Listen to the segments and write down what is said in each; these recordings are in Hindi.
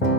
अस्सलाम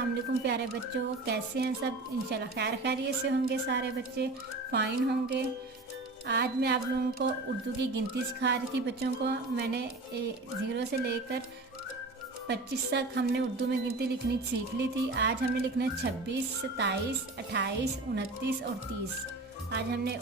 वालेकुम प्यारे बच्चों, कैसे हैं सब। इंशाल्लाह खैर खैरियत से होंगे, सारे बच्चे फाइन होंगे। आज मैं आप लोगों को उर्दू की गिनती सिखा रही थी बच्चों को। मैंने 0 से लेकर 25 तक हमने उर्दू में गिनती लिखनी सीख ली थी। आज हमने लिखना है 26, 27, 28, 29 और 30। आज हमने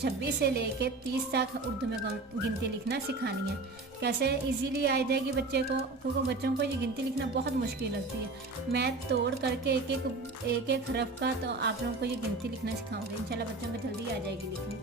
26 से लेकर 30 तक उर्दू में गिनती लिखना सिखानी है। कैसे इजीली आ जाएगी बच्चे को, क्योंकि बच्चों को ये गिनती लिखना बहुत मुश्किल लगती है। मैं तोड़ करके एक एक हरफ का तो आप लोगों को ये गिनती लिखना सिखाऊंगी। इंशाल्लाह बच्चों को जल्दी आ जाएगी लिखनी।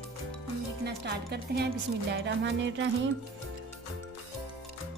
हम लिखना स्टार्ट करते हैं। बिस्मिल्लाहिर्रहमानिर्रहीम।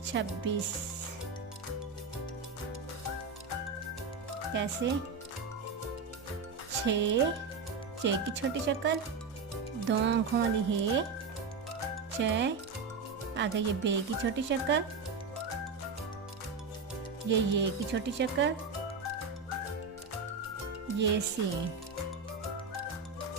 26 कैसे 6 की छोटी शक्ल, 2 आँखों वाली है 6। आगे ये बे की छोटी शक्ल, ये की छोटी शक्ल, ये सीन।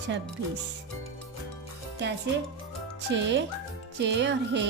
26 कैसे 6 और है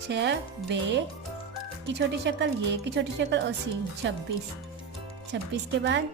6 बे की छोटी शक्ल, ये की छोटी शक्ल और सीन। 26 के बाद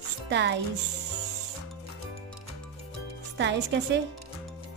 27 कैसे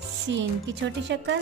सीन की छोटी शक्ल,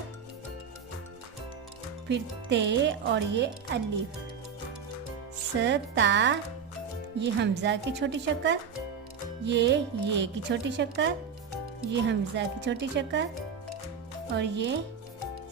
फिर ते और ये अलिफ। ता ये हमजा की छोटी शक्ल, ये की छोटी शक्ल, ये हमजा की छोटी शक्ल और ये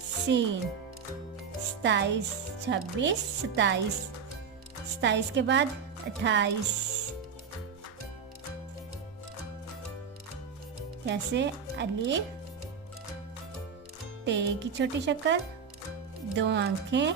सीन। 27 26 27 के बाद 28 कैसे अलिफ, ते की छोटी शक्ल, 2 आँखें,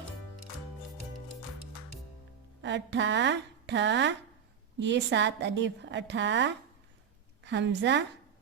ठा ये 7 अलिफ, हमजा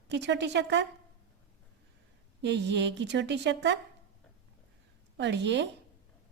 की छोटी शक्ल, ये की छोटी शक्ल और ये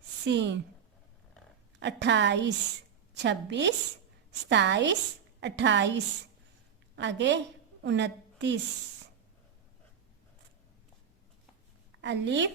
सीन। 28 26 27 28 आगे 29 अलिफ,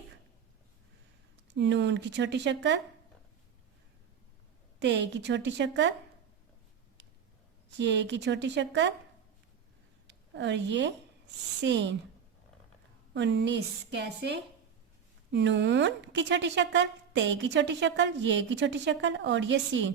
नून की छोटी शक्ल, ते की छोटी शक्ल, ये की छोटी शक्ल और ये सीन। 19 कैसे नून की छोटी शक्ल, ते की छोटी शक्ल, ये की छोटी शक्ल और ये सीन।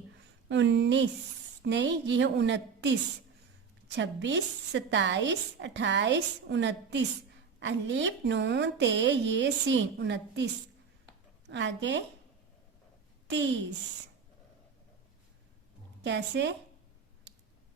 19 नहीं, ये है 29। 26 27 28 29 अलिफ नून ते ये सीन। 29 आगे 30 कैसे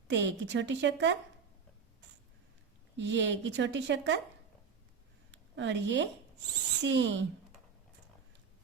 ते की छोटी शक्ल, ये की छोटी शक्ल और ये सीन।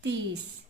30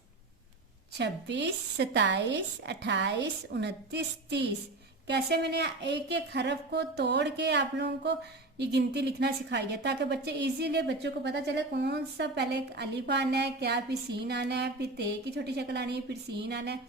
26 27 28 29 30 कैसे मैंने एक एक हरफ को तोड़ के आप लोगों को ये गिनती लिखना सिखाई है, ताकि बच्चे इजीली बच्चों को पता चले कौन सा पहले अलिफ आना है क्या, फिर सीन आना है, फिर ते की छोटी शक्ल आनी है, फिर सीन आना है।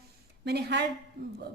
मैंने हर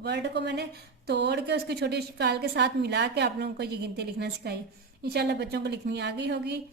वर्ड को मैंने तोड़ के उसकी छोटी शक्ल के साथ मिला के आप लोगों को ये गिनती लिखना सिखाई। इंशाल्लाह बच्चों को लिखनी आ गई होगी।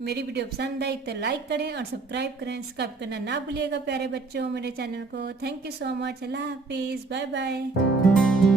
मेरी वीडियो पसंद आई तो लाइक करें और सब्सक्राइब करें, सब्सक्राइब करना ना भूलिएगा प्यारे बच्चों मेरे चैनल को। Thank you so much. अल्लाह हाफिज़, बाय बाय।